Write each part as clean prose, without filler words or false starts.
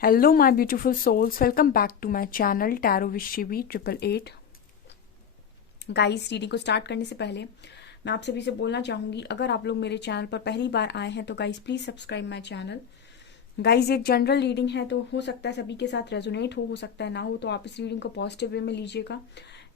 Hello, my beautiful souls. Welcome back to my channel Tarot with Shivi 888. Guys, reading को start करने से पहले मैं आप सभी से बोलना चाहूंगी, अगर आप लोग मेरे चैनल पर पहली बार आए हैं तो guys please subscribe my channel. Guys, एक जनरल रीडिंग है तो हो सकता है सभी के साथ रेजोनेट हो सकता है ना हो, तो आप इस रीडिंग को पॉजिटिव वे में लीजिएगा।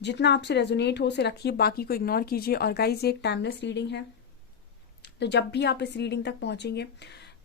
जितना आपसे रेजोनेट हो उसे रखिए, बाकी को इग्नोर कीजिए। और गाइस, ये एक टाइमलेस रीडिंग है, तो जब भी आप इस रीडिंग तक पहुंचेंगे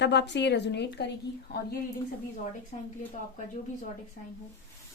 तब आपसे ये रेजोनेट करेगी। और ये रीडिंग सभी ज़ोडिक साइन के लिए, तो आपका जो भी ज़ोडिक साइन हो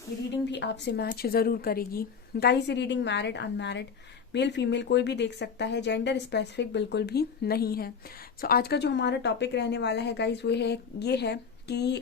ये रीडिंग भी आपसे मैच ज़रूर करेगी। गाइस, ये reading married unmarried male female कोई भी देख सकता है, जेंडर स्पेसिफिक बिल्कुल भी नहीं है। सो आज का जो हमारा टॉपिक रहने वाला है गाइस वो है ये है कि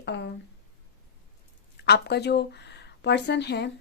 आपका जो पर्सन है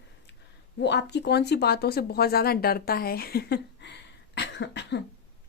वो आपकी कौन सी बातों से बहुत ज़्यादा डरता है।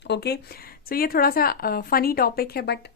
ओके, सो ये थोड़ा सा फनी टॉपिक है, बट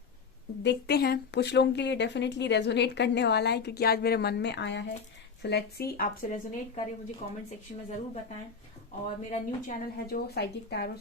देखते हैं, कुछ लोगों के लिए डेफिनेटली रेजोनेट करने वाला है क्योंकि आज मेरे मन में आया है। सो लेट्स सी, आपसे रेजोनेट करे मुझे कमेंट सेक्शन में जरूर बताएं। और मेरा न्यू चैनल है जो साइकिक टैरो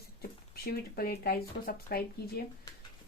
शिवी 888 गाइस, उसको सब्सक्राइब कीजिए,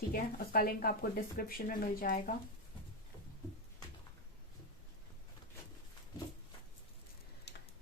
ठीक है। उसका लिंक आपको डिस्क्रिप्शन में मिल जाएगा।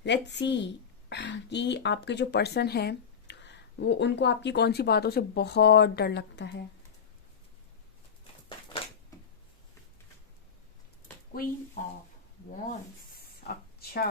लेट्स सी कि आपके जो पर्सन है वो उनको आपकी कौन सी बातों से बहुत डर लगता है। क्वीन ऑफ वॉन्ड्स, अच्छा।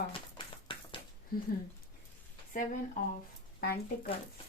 7 of pentacles,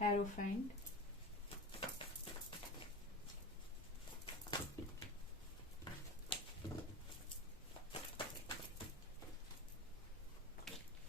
hierophant,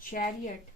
chariot,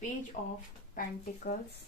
page of pentacles.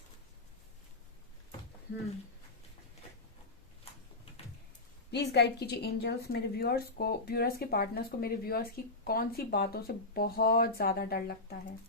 Please guide कीजिए एंजल्स, मेरे व्यूअर्स के पार्टनर्स को मेरे व्यूअर्स की कौन सी बातों से बहुत ज्यादा डर लगता है।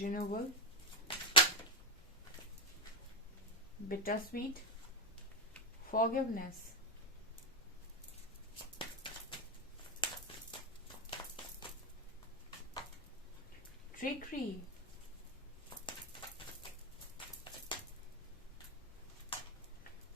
Renewal, bitter sweet, forgiveness, trickery,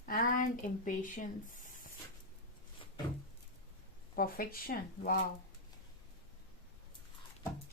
and impatience, perfection. Wow,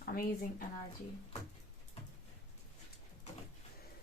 amazing energy।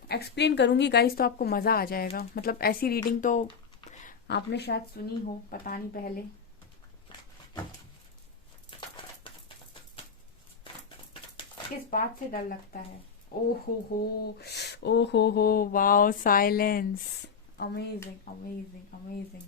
Explain करूंगी गाइस तो आपको मजा आ जाएगा, मतलब ऐसी रीडिंग तो आपने शायद सुनी हो, पता नहीं पहले। किस बात से डर लगता है? ओहो हो, wow, silence, amazing amazing amazing.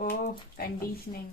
Oh, conditioning,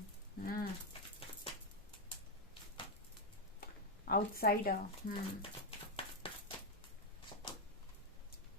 outsider,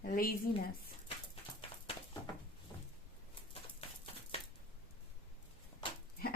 laziness,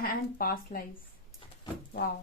and past lives. Wow.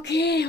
Okay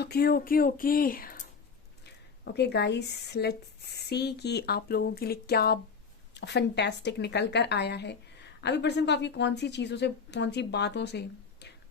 guys, let's see कि आप लोगों के लिए क्या फैंटास्टिक निकल कर आया है। अभी पर्सन को आपकी कौन सी चीजों से, कौन सी बातों से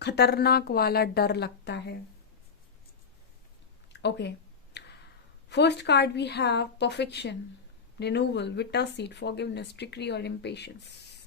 खतरनाक वाला डर लगता है। Okay, first card we have perfection, renewal, विटर सीट, फॉरगिवनेस, ट्रिकरी और इम्पेशंस।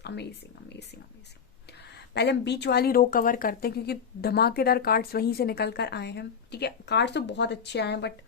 Amazing amazing amazing. पहले हम बीच वाली रो कवर करते हैं क्योंकि धमाकेदार कार्ड्स वहीं से निकल कर आए हैं, ठीक है। कार्ड्स तो बहुत अच्छे आए हैं बट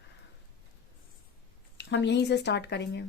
हम यहीं से स्टार्ट करेंगे।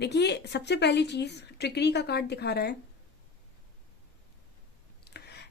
देखिए, सबसे पहली चीज ट्रिकरी का कार्ड दिखा रहा है।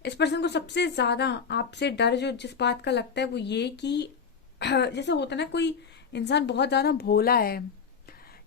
इस पर्सन को सबसे ज्यादा आपसे डर जो जिस बात का लगता है वो ये कि जैसे होता है ना, कोई इंसान बहुत ज्यादा भोला है,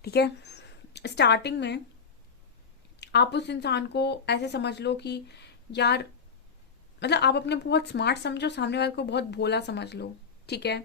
ठीक है। स्टार्टिंग में आप उस इंसान को ऐसे समझ लो कि यार, मतलब आप अपने को बहुत स्मार्ट समझो, सामने वाले को बहुत भोला समझ लो, ठीक है।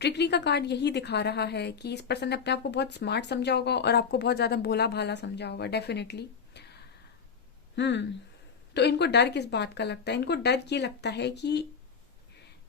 ट्रिकरी का कार्ड यही दिखा रहा है कि इस पर्सन ने अपने आप को बहुत स्मार्ट समझा होगा और आपको बहुत ज्यादा भोला भाला समझा होगा, डेफिनेटली। तो इनको डर किस बात का लगता है? इनको डर ये लगता है कि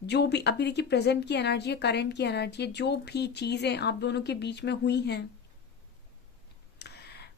जो भी अभी देखिए प्रेजेंट की एनर्जी है, करंट की एनर्जी है, जो भी चीजें आप दोनों के बीच में हुई हैं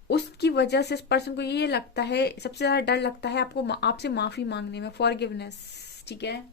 उसकी वजह से इस पर्सन को ये लगता है, सबसे ज्यादा डर लगता है आपको आपसे माफी मांगने में, फॉरगिवनेस। ठीक है,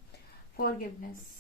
फॉरगिवनेस।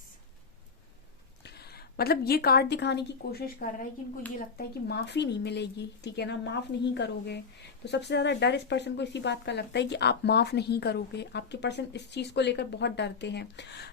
मतलब ये कार्ड दिखाने की कोशिश कर रहा है कि इनको ये लगता है कि माफी नहीं मिलेगी। ठीक है ना, माफ नहीं करोगे। तो सबसे ज्यादा डर इस पर्सन को इसी बात का लगता है कि आप माफ नहीं करोगे। आपके पर्सन इस चीज को लेकर बहुत डरते हैं।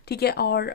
ठीक है, और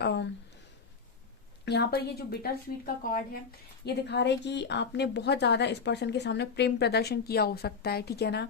यहाँ पर ये जो बिटर स्वीट का कार्ड है ये दिखा रहा है कि आपने बहुत ज्यादा इस पर्सन के सामने प्रेम प्रदर्शन किया हो सकता है। ठीक है ना,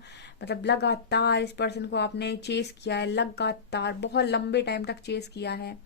मतलब लगातार इस पर्सन को आपने चेस किया है, लगातार बहुत लंबे टाइम तक चेस किया है।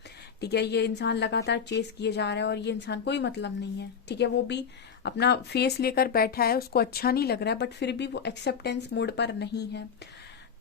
ठीक है, ये इंसान लगातार चेस किए जा रहा है और ये इंसान कोई मतलब नहीं है। ठीक है, वो भी अपना फेस लेकर बैठा है, उसको अच्छा नहीं लग रहा है, बट फिर भी वो एक्सेप्टेंस मोड पर नहीं है।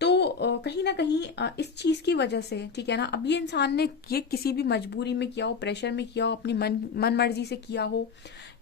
तो कहीं ना कहीं इस चीज की वजह से, ठीक है ना, अब ये इंसान ने ये किसी भी मजबूरी में किया हो, प्रेशर में किया हो, अपनी मन मर्जी से किया हो,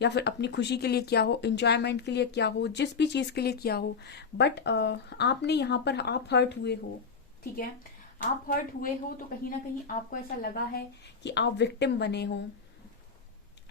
या फिर अपनी खुशी के लिए किया हो, इंजॉयमेंट के लिए किया हो, जिस भी चीज के लिए किया हो, बट आपने यहाँ पर आप हर्ट हुए हो। ठीक है, आप हर्ट हुए हो तो कहीं ना कहीं आपको ऐसा लगा है कि आप विक्टिम बने हो।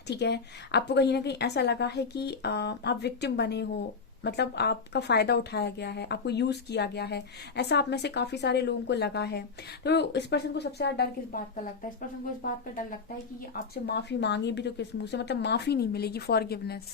ठीक है, आपको कहीं ना कहीं ऐसा लगा है कि आप विक्टिम बने हो, मतलब आपका फायदा उठाया गया है, आपको यूज किया गया है, ऐसा आप में से काफी सारे लोगों को लगा है। तो इस पर्सन को सबसे ज्यादा डर किस बात का लगता है? इस पर्सन को इस बात का डर लगता है कि ये आपसे माफी मांगे भी तो किस मुंह से, मतलब माफी नहीं मिलेगी, फॉरगिवनेस।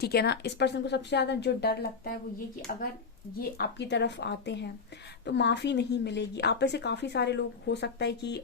ठीक है ना, इस पर्सन को सबसे ज्यादा जो डर लगता है वो ये कि अगर ये आपकी तरफ आते हैं तो माफी नहीं मिलेगी। आप में से काफी सारे लोग हो सकता है कि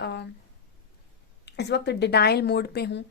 इस वक्त डिनाइल मोड पे हूँ।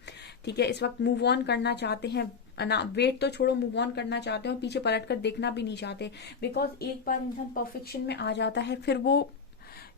ठीक है, इस वक्त मूव ऑन करना चाहते हैं ना, वेट तो छोड़ो, मूव ऑन करना चाहते हैं और पीछे पलट कर देखना भी नहीं चाहते। बिकॉज एक बार इंसान परफेक्शन में आ जाता है फिर वो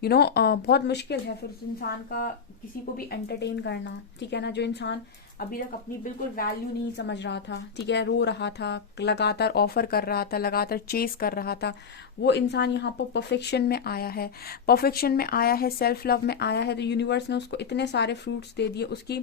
बहुत मुश्किल है फिर उस इंसान का किसी को भी एंटरटेन करना। ठीक है ना, जो इंसान अभी तक अपनी बिल्कुल वैल्यू नहीं समझ रहा था, ठीक है, रो रहा था, लगातार ऑफर कर रहा था, लगातार चेस कर रहा था, वो इंसान यहाँ पर परफेक्शन में आया है, परफेक्शन में आया है, सेल्फ लव में आया है। तो यूनिवर्स ने उसको इतने सारे फ्रूट्स दे दिए। उसकी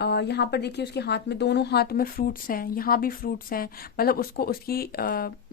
यहाँ पर देखिए उसके हाथ में, दोनों हाथ में फ्रूट्स हैं, यहाँ भी फ्रूट्स हैं। मतलब उसको उसकी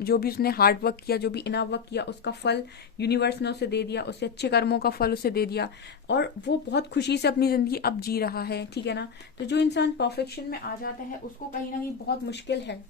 जो भी उसने हार्ड वर्क किया, जो भी इनफ वर्क किया, उसका फल यूनिवर्स ने उसे दे दिया, उससे अच्छे कर्मों का फल उसे दे दिया और वो बहुत खुशी से अपनी जिंदगी अब जी रहा है। ठीक है ना, तो जो इंसान परफेक्शन में आ जाता है उसको कहीं ना कहीं बहुत मुश्किल है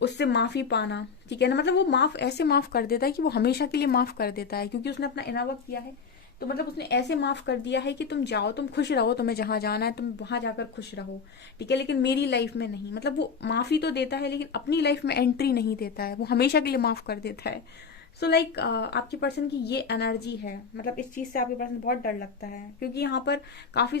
उससे माफी पाना। ठीक है ना, मतलब वो माफ ऐसे माफ कर देता है कि वो हमेशा के लिए माफ कर देता है, क्योंकि उसने अपना इनफ वर्क किया है। तो मतलब उसने ऐसे माफ कर दिया है कि तुम जाओ, तुम खुश रहो, तुम्हें जहां जाना है तुम वहां जाकर खुश रहो। ठीक है, लेकिन मेरी लाइफ में नहीं। मतलब वो माफी तो देता है लेकिन अपनी लाइफ में एंट्री नहीं देता है, वो हमेशा के लिए माफ कर देता है। सो लाइक आपके पर्सन की ये एनर्जी है। मतलब इस चीज से आपके पर्सन बहुत डर लगता है, क्योंकि यहाँ पर काफी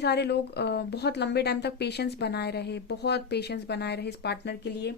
सारे लोग बहुत लंबे टाइम तक पेशेंस बनाए रहे, बहुत पेशेंस बनाए रहे इस पार्टनर के लिए,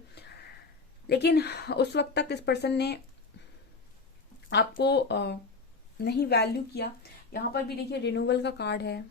लेकिन उस वक्त तक इस पर्सन ने आपको नहीं वैल्यू किया। यहाँ पर भी देखिए रिन्यूअल का कार्ड है।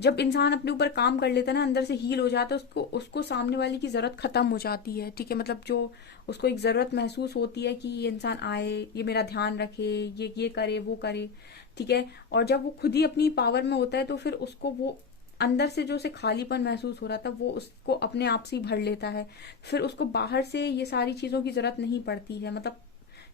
जब इंसान अपने ऊपर काम कर लेता है ना, अंदर से हील हो जाता है, उसको उसको सामने वाले की जरूरत खत्म हो जाती है। ठीक है, मतलब जो उसको एक जरूरत महसूस होती है कि ये इंसान आए, ये मेरा ध्यान रखे, ये करे, वो करे। ठीक है, और जब वो खुद ही अपनी पावर में होता है तो फिर उसको वो अंदर से जो उसे खालीपन महसूस हो रहा था वो उसको अपने आप से ही भर लेता है। फिर उसको बाहर से ये सारी चीजों की जरूरत नहीं पड़ती है, मतलब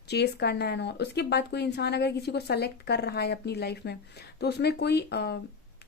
चेस करना है ना। उसके बाद कोई इंसान अगर किसी को सेलेक्ट कर रहा है अपनी लाइफ में तो उसमें कोई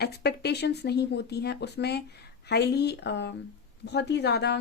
एक्सपेक्टेशंस नहीं होती हैं, उसमें हाईली बहुत ही ज्यादा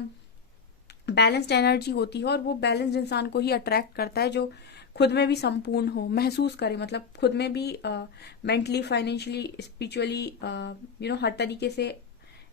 बैलेंस्ड एनर्जी होती है, और वो बैलेंस्ड इंसान को ही अट्रैक्ट करता है जो खुद में भी संपूर्ण हो, महसूस करे, मतलब खुद में भी मेंटली, फाइनेंशियली, स्पिरिचुअली हर तरीके से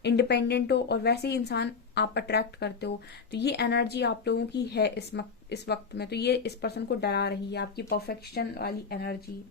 इंडिपेंडेंट हो, और वैसे ही इंसान आप अट्रैक्ट करते हो। तो ये एनर्जी आप लोगों की है इस वक्त में। तो ये इस पर्सन को डरा रही है, आपकी परफेक्शन वाली एनर्जी।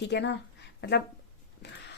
ठीक है ना, मतलब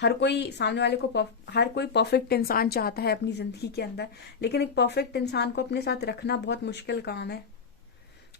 हर कोई सामने वाले को हर कोई परफेक्ट इंसान चाहता है अपनी जिंदगी के अंदर, लेकिन एक परफेक्ट इंसान को अपने साथ रखना बहुत मुश्किल काम है।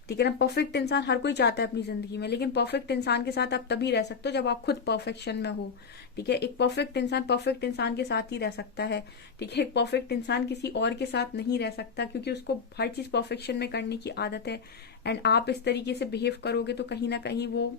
ठीक है ना, परफेक्ट इंसान हर कोई चाहता है अपनी जिंदगी में, लेकिन परफेक्ट इंसान के साथ आप तभी रह सकते हो जब आप खुद परफेक्शन में हो। ठीक है, एक परफेक्ट इंसान के साथ ही रह सकता है। ठीक है, एक परफेक्ट इंसान किसी और के साथ नहीं रह सकता, क्योंकि उसको हर चीज परफेक्शन में करने की आदत है। एंड आप इस तरीके से बिहेव करोगे तो कहीं ना कहीं वो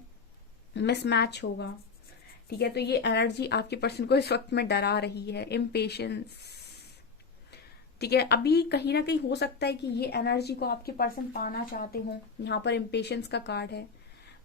मिसमैच होगा। ठीक है, तो ये एनर्जी आपके पर्सन को इस वक्त में डरा रही है, इम्पेशंस। ठीक है, अभी कहीं ना कहीं हो सकता है कि ये एनर्जी को आपके पर्सन पाना चाहते हो। यहाँ पर इम्पेशंस का कार्ड है,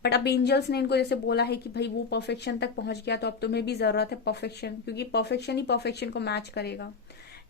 बट अब एंजल्स ने इनको जैसे बोला है कि भाई वो परफेक्शन तक पहुंच गया, तो अब तुम्हें भी जरूरत है परफेक्शन, क्योंकि परफेक्शन ही परफेक्शन को मैच करेगा।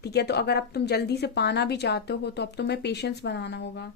ठीक है, तो अगर अब तुम जल्दी से पाना भी चाहते हो तो अब तुम्हें पेशेंस बनाना होगा।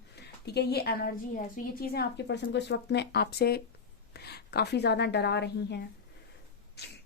ठीक है, ये एनर्जी है। तो ये चीजें आपके पर्सन को इस वक्त में आपसे काफी ज्यादा डरा रही हैं।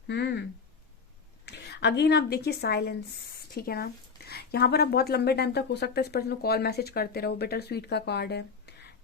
हम्म। अगेन आप देखिए साइलेंस। ठीक है ना, यहाँ पर आप बहुत लंबे टाइम तक हो सकता है इस पर्सन को कॉल मैसेज करते रहो, बेटर स्वीट का कार्ड है,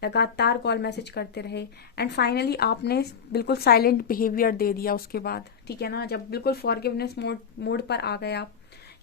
लगातार कॉल मैसेज करते रहे, एंड फाइनली आपने बिल्कुल साइलेंट बिहेवियर दे दिया उसके बाद। ठीक है ना, जब बिल्कुल फॉरगिवनेस मोड मोड पर आ गए आप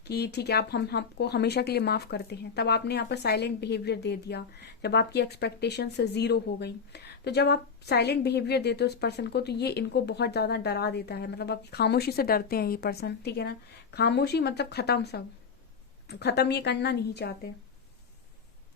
कि ठीक है आप हम हमको हमेशा के लिए माफ करते हैं, तब आपने यहाँ पर साइलेंट बिहेवियर दे दिया जब आपकी एक्सपेक्टेशन से जीरो हो गई। तो जब आप साइलेंट बिहेवियर देते हो उस पर्सन को, तो ये इनको बहुत ज्यादा डरा देता है, मतलब आपकी खामोशी से डरते हैं ये पर्सन। ठीक है ना, खामोशी मतलब खत्म, सब खत्म, ये करना नहीं चाहते।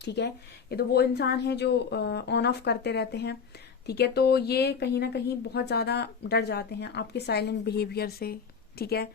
ठीक है, ये तो वो इंसान है जो ऑन ऑफ करते रहते हैं। ठीक है, तो ये कहीं ना कहीं बहुत ज्यादा डर जाते हैं आपके साइलेंट बिहेवियर से। ठीक है,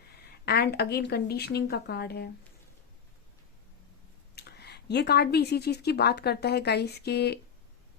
एंड अगेन कंडीशनिंग का कार्ड है। ये कार्ड भी इसी चीज की बात करता है गाइस के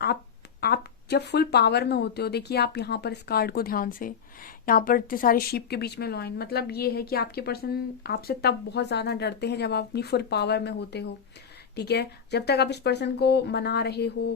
आप जब फुल पावर में होते हो, देखिए आप यहाँ पर इस कार्ड को ध्यान से, यहाँ पर इतने सारे शीप के बीच में लॉइन, मतलब ये है कि आपके पर्सन आपसे तब बहुत ज्यादा डरते हैं जब आप अपनी फुल पावर में होते हो। ठीक है, जब तक आप इस पर्सन को मना रहे हो,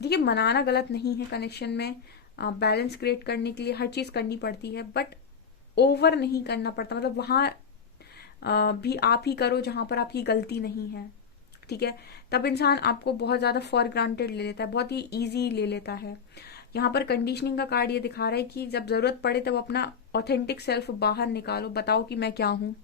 देखिए मनाना गलत नहीं है, कनेक्शन में बैलेंस क्रिएट करने के लिए हर चीज करनी पड़ती है, बट ओवर नहीं करना पड़ता, मतलब वहां भी आप ही करो जहां पर आपकी गलती नहीं है। ठीक है, तब इंसान आपको बहुत ज्यादा फॉर ग्रांटेड ले लेता है, बहुत ही इजी ले लेता है। यहाँ पर कंडीशनिंग का कार्ड ये दिखा रहा है कि जब जरूरत पड़े तब अपना ऑथेंटिक सेल्फ बाहर निकालो, बताओ कि मैं क्या हूँ।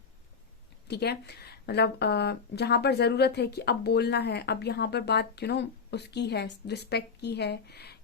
ठीक है, मतलब जहां पर जरूरत है कि अब बोलना है, अब यहाँ पर बात उसकी है, रिस्पेक्ट की है,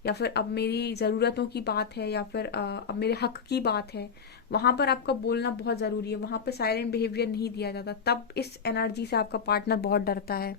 या फिर अब मेरी जरूरतों की बात है, या फिर अब मेरे हक की बात है, वहां पर आपका बोलना बहुत जरूरी है, वहां पर साइलेंट बिहेवियर नहीं दिया जाता। तब इस एनर्जी से आपका पार्टनर बहुत डरता है।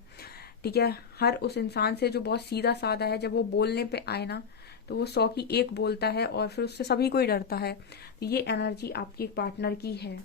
ठीक है, हर उस इंसान से जो बहुत सीधा साधा है, जब वो बोलने पे आए ना, तो वो 100 की एक बोलता है और फिर उससे सभी को ही डरता है। तो ये एनर्जी आपकी एक पार्टनर की है।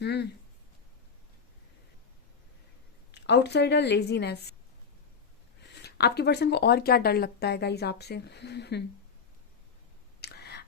हम्म। Outsider laziness. आपके पर्सन को और क्या डर लगता है गाइज आपसे?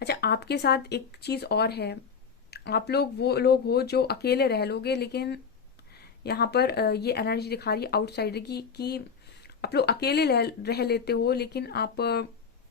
अच्छा, आपके साथ एक चीज और है, आप लोग वो लोग हो जो अकेले रह लोगे, लेकिन यहाँ पर ये एनर्जी दिखा रही है आउटसाइडर की कि आप लोग अकेले रह लेते हो, लेकिन आप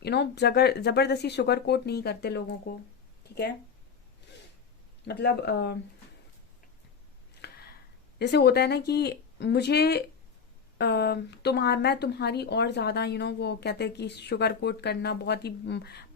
जबरदस्ती शुगर कोट नहीं करते लोगों को। ठीक है, मतलब जैसे होता है ना कि मुझे मैं तुम्हारी और ज्यादा वो कहते हैं कि शुगर कोट करना, बहुत ही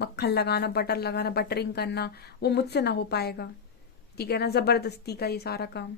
मक्खन लगाना, बटर लगाना, बटरिंग करना, वो मुझसे ना हो पाएगा। ठीक है ना, जबरदस्ती का ये सारा काम।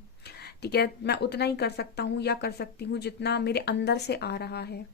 ठीक है, मैं उतना ही कर सकता हूँ या कर सकती हूँ जितना मेरे अंदर से आ रहा है।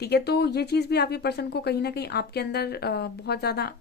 ठीक है, तो ये चीज भी आपके पर्सन को कहीं ना कहीं आपके अंदर बहुत ज्यादा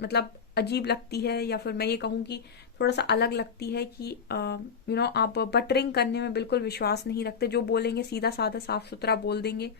मतलब अजीब लगती है, या फिर मैं ये कहूँ कि थोड़ा सा अलग लगती है कि आप बटरिंग करने में बिल्कुल विश्वास नहीं रखते, जो बोलेंगे सीधा साधा साफ सुथरा बोल देंगे,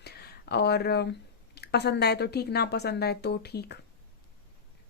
और पसंद आए तो ठीक, ना पसंद आए तो ठीक।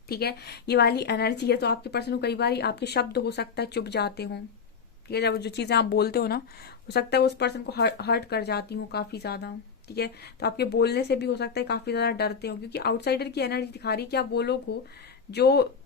ठीक है, ये वाली एनर्जी है। तो आपके पर्सन को कई बार आपके शब्द हो सकता है चुप जाते हों। ठीक है, जब जो चीजें आप बोलते हो ना, हो सकता है उस पर्सन को हर्ट कर जाती हूँ काफी ज्यादा। ठीक है, तो आपके बोलने से भी हो सकता है काफी ज्यादा डरते हो, क्योंकि आउटसाइडर की एनर्जी दिखा रही है कि आप वो लोग हो जो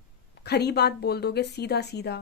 खरी बात बोल दोगे सीधा सीधा।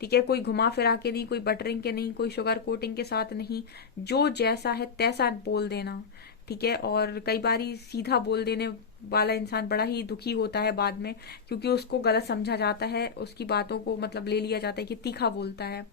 ठीक है, कोई घुमा फिरा के नहीं, कोई बटरिंग के नहीं, कोई शुगर कोटिंग के साथ नहीं, जो जैसा है तैसा बोल देना। ठीक है, और कई बारी सीधा बोल देने वाला इंसान बड़ा ही दुखी होता है बाद में, क्योंकि उसको गलत समझा जाता है, उसकी बातों को मतलब ले लिया जाता है कि तीखा बोलता है।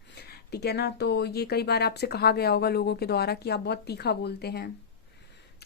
ठीक है ना, तो ये कई बार आपसे कहा गया होगा लोगों के द्वारा कि आप बहुत तीखा बोलते हैं।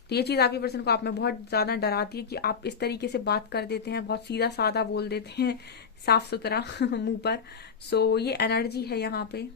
तो ये चीज आपके पर्सन को आप में बहुत ज्यादा डराती है कि आप इस तरीके से बात कर देते हैं, बहुत सीधा साधा बोल देते हैं, साफ सुथरा मुंह पर। सो ये एनर्जी है यहाँ पे।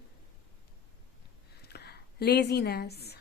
Laziness.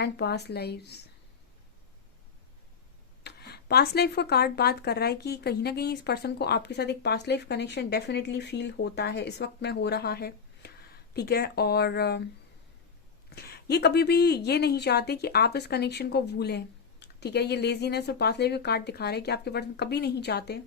And past lifes. Past life का कार्ड बात कर रहा है कि कहीं ना कहीं इस पर्सन को आपके साथ एक past life connection definitely feel होता है, इस वक्त में हो रहा है। ठीक है, और ये कभी भी ये नहीं चाहते कि आप इस कनेक्शन को भूलें। ठीक है, ये लेजीनेस और पास्ट लाइफ का कार्ड दिखा रहे हैं कि आपके पर्सन कभी नहीं चाहते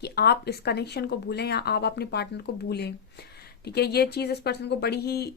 कि आप इस कनेक्शन को भूलें या आप अपने पार्टनर को भूलें। ठीक है, ये चीज इस पर्सन को बड़ी ही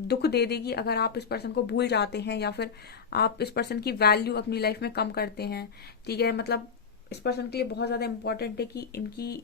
दुख दे देगी अगर आप इस पर्सन को भूल जाते हैं या फिर आप इस पर्सन की वैल्यू अपनी लाइफ में कम करते हैं। ठीक है, मतलब इस पर्सन के लिए बहुत ज़्यादा इंपॉर्टेंट है कि इनकी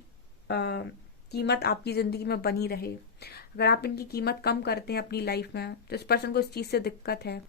कीमत आपकी ज़िंदगी में बनी रहे। अगर आप इनकी कीमत कम करते हैं अपनी लाइफ में तो इस पर्सन को इस चीज़ से दिक्कत है,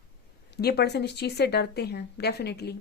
ये पर्सन इस चीज़ से डरते हैं डेफिनेटली।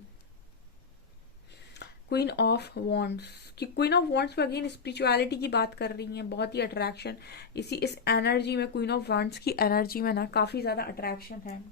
क्वीन ऑफ वॉन्ड्स, कि क्वीन ऑफ वॉन्ड्स में अगेन स्पिरिचुअलिटी की बात कर रही हैं, बहुत ही अट्रैक्शन इस एनर्जी में, क्वीन ऑफ वॉन्ड्स की एनर्जी में ना काफ़ी ज़्यादा अट्रैक्शन है,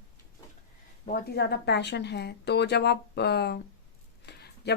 बहुत ही ज़्यादा पैशन है। तो जब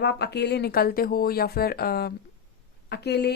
आप अकेले निकलते हो या फिर अकेले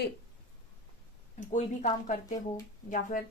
कोई भी काम करते हो या फिर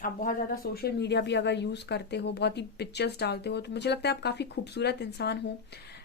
आप बहुत ज़्यादा सोशल मीडिया भी अगर यूज़ करते हो, बहुत ही पिक्चर्स डालते हो, तो मुझे लगता है आप काफ़ी खूबसूरत इंसान हो।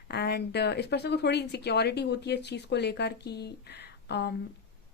एंड इस पर्सन को थोड़ी इनसिक्योरिटी होती है इस चीज़ को लेकर कि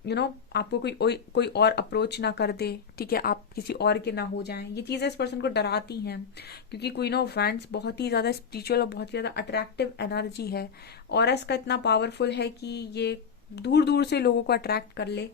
आपको कोई और अप्रोच ना कर दे, ठीक है, आप किसी और के ना हो जाएं। ये चीज़ें इस पर्सन को डराती हैं क्योंकि क्वीन ऑफ वैंड्स बहुत ही ज़्यादा स्पिरिचुअल और बहुत ही ज़्यादा अट्रैक्टिव एनर्जी है, और इसका इतना पावरफुल है कि ये दूर दूर से लोगों को अट्रैक्ट कर ले,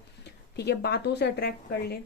ठीक है, बातों से अट्रैक्ट कर ले,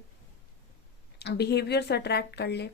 बिहेवियर से अट्रैक्ट कर ले।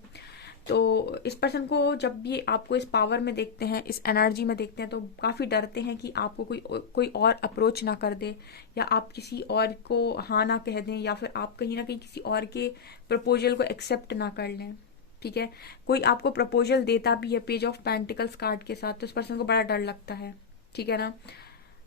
तो इस पर्सन को जब भी आपको इस पावर में देखते हैं, इस एनर्जी में देखते हैं, तो काफ़ी डरते हैं कि आपको कोई और अप्रोच ना कर दे, या आप किसी और को हाँ ना कह दें, या फिर आप कहीं ना कहीं किसी और के प्रपोजल को एक्सेप्ट ना कर लें। ठीक है, कोई आपको प्रपोजल देता भी है पेज ऑफ पेंटिकल्स कार्ड के साथ, तो इस पर्सन को बड़ा डर लगता है। ठीक है ना,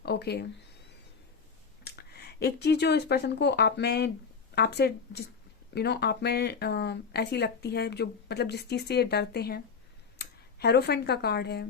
ओके। एक चीज़ जो इस पर्सन को आपसे जिस आप में ऐसी लगती है, जो मतलब जिस चीज से ये डरते हैं, हेरोफेंट का कार्ड है।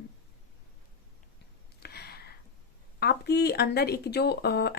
आपकी अंदर एक जो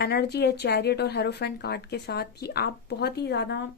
एनर्जी है चैरियट और हेरोफेंट कार्ड के साथ, कि आप बहुत ही ज्यादा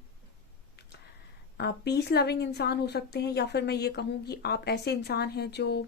पीस लविंग इंसान हो सकते हैं, या फिर मैं ये कहूँ कि आप ऐसे इंसान हैं जो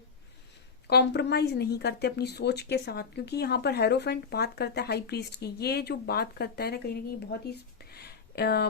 कॉम्प्रोमाइज नहीं करते अपनी सोच के साथ, क्योंकि यहाँ पर हेरोफेंट बात करता है हाई प्रीस्ट की। ये जो बात करता है ना कहीं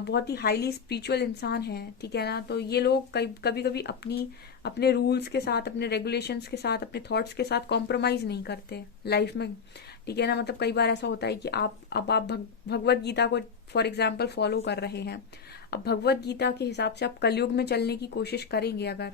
बहुत ही हाईली स्पिरिचुअल इंसान है, ठीक है ना। तो ये लोग कभी कभी अपने रूल्स के साथ, अपने रेगुलेशंस के साथ, अपने थॉट्स के साथ कॉम्प्रोमाइज नहीं करते लाइफ में, ठीक है ना। मतलब कई बार ऐसा होता है कि आप भगवत गीता को फॉर एग्जाम्पल फॉलो कर रहे हैं, अब भगवत गीता के हिसाब से आप कलयुग में चलने की कोशिश करेंगे, अगर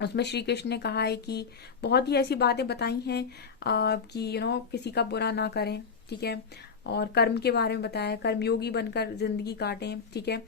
उसमें श्री कृष्ण ने कहा है कि बहुत ही ऐसी बातें बताई हैं कि किसी का बुरा ना करें, ठीक है, और कर्म के बारे में बताया, कर्मयोगी बनकर जिंदगी काटें, ठीक है,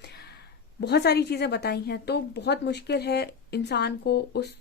बहुत सारी चीजें बताई हैं। तो बहुत मुश्किल है इंसान को उस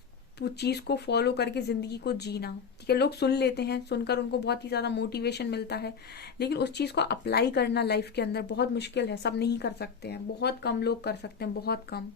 चीज को फॉलो करके जिंदगी को जीना, ठीक है। लोग सुन लेते हैं, सुनकर उनको बहुत ही ज्यादा मोटिवेशन मिलता है, लेकिन उस चीज को अप्लाई करना लाइफ के अंदर बहुत मुश्किल है। सब नहीं कर सकते हैं, बहुत कम लोग कर सकते हैं, बहुत कम,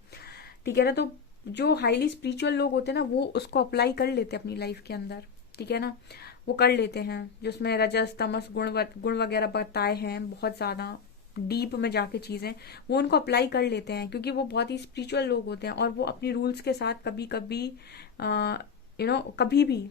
ठीक है ना। तो जो हाईली स्पिरिचुअल लोग होते हैं ना, वो उसको अप्लाई कर लेते हैं अपनी लाइफ के अंदर, ठीक है ना, वो कर लेते हैं। जिसमें रजस तमस गुण वगैरह बताए हैं, बहुत ज्यादा डीप में जाके चीजें, वो उनको अप्लाई कर लेते हैं, क्योंकि वो बहुत ही स्पिरिचुअल लोग होते हैं, और वो अपनी रूल्स के साथ कभी कभी कभी भी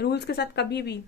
रूल्स के साथ कभी भी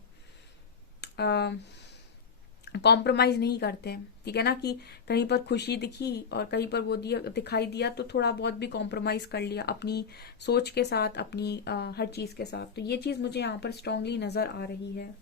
कॉम्प्रोमाइज नहीं करते, ठीक है ना। कि कहीं पर खुशी दिखी और कहीं पर वो दिखाई दिया, तो थोड़ा बहुत भी कॉम्प्रोमाइज कर लिया अपनी सोच के साथ, अपनी हर चीज के साथ। तो ये चीज मुझे यहाँ पर स्ट्रांगली नजर आ रही है।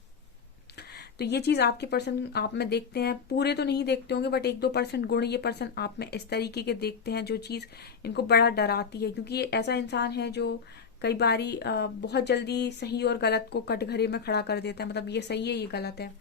तो ये चीज आपके पर्सन आप में देखते हैं, पूरे तो नहीं देखते होंगे, बट 1-2% गुण ये पर्सन आप में इस तरीके के देखते हैं, जो चीज इनको बड़ा डराती है, क्योंकि ये ऐसा इंसान है जो कई बारी बहुत जल्दी सही और गलत को कटघरे में खड़ा कर देता है। मतलब ये सही है, ये गलत है,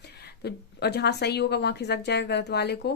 तो और जहां सही होगा वहां खिसक जाएगा, गलत वाले को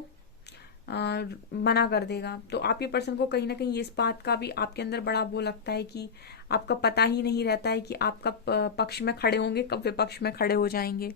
मना कर देगा। तो आप ये पर्सन को कहीं ना कहीं इस बात का भी आपके अंदर बड़ा वो लगता है कि आपका पता ही नहीं रहता है कि आप कब पक्ष में खड़े होंगे, कब विपक्ष में खड़े हो जाएंगे,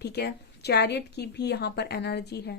ठीक है। चैरियट की भी यहाँ पर एनर्जी है।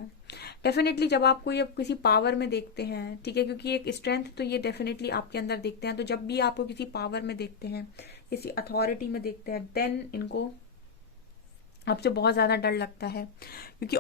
डेफिनेटली जब आप कोई किसी पावर में देखते हैं, ठीक है, क्योंकि एक स्ट्रेंथ तो ये डेफिनेटली आपके अंदर देखते हैं, तो जब भी आपको किसी पावर में देखते हैं, किसी अथॉरिटी में देखते हैं, देन इनको आपसे बहुत ज्यादा डर लगता है, क्योंकि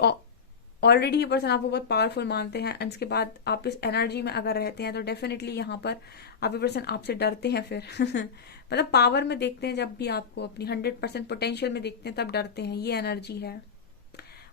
ऑलरेडी ये पर्सन आपको बहुत पावरफुल मानते हैं, एंड उसके बाद आप इस एनर्जी में अगर रहते हैं, तो डेफिनेटली यहाँ पर आप ये पर्सन आपसे डरते हैं फिर मतलब पावर में देखते हैं, जब भी आपको अपनी 100% पोटेंशियल में देखते हैं, तब डरते हैं। ये एनर्जी है,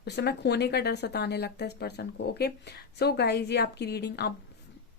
उस समय खोने का डर सताने लगता है इस पर्सन को। ओके, सो गाइज, ये आपकी रीडिंग। आप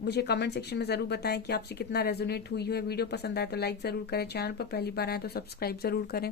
मुझे कमेंट सेक्शन में जरूर बताएं कि आपसे कितना रेजोनेट हुई है। वीडियो पसंद आए तो लाइक जरूर करें, चैनल पर पहली बार आए तो सब्सक्राइब जरूर करें।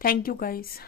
Thank you guys.